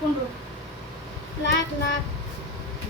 15 লাখ লাখ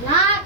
লাখ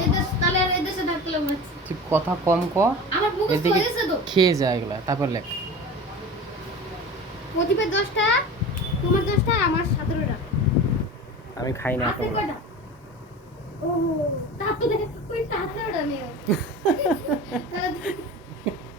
এই দেশ তাহলে আর এই দেশে থাকলে হচ্ছে তুই কথা কম ক, আমার মুখস্থ এদিকে হয়েছে তো খেয়ে যায় এগুলা, তারপর লেখ। প্রদীপের 10টা, তোমার 10টা, আমার 17টা। আমি খাই না হাতে এতগুলো। কয়টা? ও তারপরে ওই 17টা নিয়ে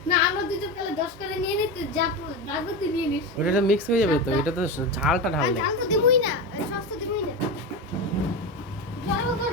না আমরা দুজন কালে 10 করে নিয়ে নিতে যা রাজনীতি নিয়ে নিস। ওটা তো মিক্স হয়ে যাবে তো, এটা তো ঝালটা ঢাল আর দে। ঝাল তো দেবই না, সস তো দেবই না।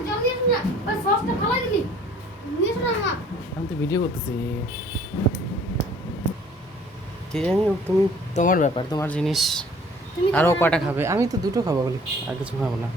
জল দিয়ে না, ওই সসটা ফালাই দিলি। নিয়ে শোনা মা। আমি তো ভিডিও করতেছি। কে জানি, তুমি তোমার ব্যাপার, তোমার জিনিস। তুমি আরও খাবে না? কয়টা খাবে? আমি তো দুটো খাবো বলি, আর কিছু খাবো না।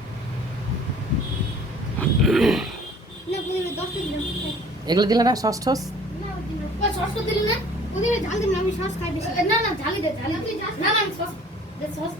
না প্রদীপের 10টা দিলাম। এগুলো দিলে না সস টস? না ওই দিন ওই সসটা দিলি না? প্রদীপের ঝাল দিবি না, আমি সস খাই বেশি। না না ঝালই দে, ঝালই তুই যাস না। না আমি সস দে সস।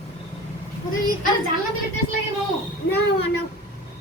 প্রদীপ আরে ঝাল না দিলে টেস্ট লাগে মামু। না না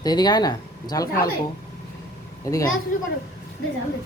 তো এদিকে আয় না, ঝাল খা অল্প। এদিকে আয়। শুরু করো। দে ঝাল দে।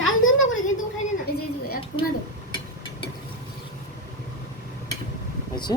ঝাল দেন না করে কিন্তু উঠাই না। এই যে এক কোনা দাও। হয়েছে?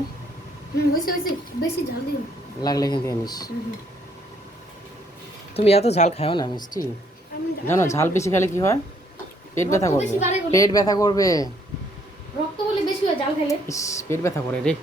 হইছে হইছে, বেশি ঝাল দিও না। লাগলে এখান থেকে নিস। তুমি এত ঝাল খাও না মিষ্টি, আমি জানো ঝাল বেশি খেলে কি হয়? পেট ব্যথা রক্ত করবে, বেশি বাড়ে বলে। পেট ব্যথা করবে। রক্ত বলে বেশি হয় ঝাল খেলে। ইস, পেট ব্যথা করে রে।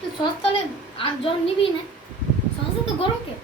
তো সস তাহলে আর জল নিবি না, সস তো গরম কে।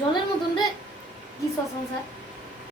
জলের মতন রে কি সস স্যার।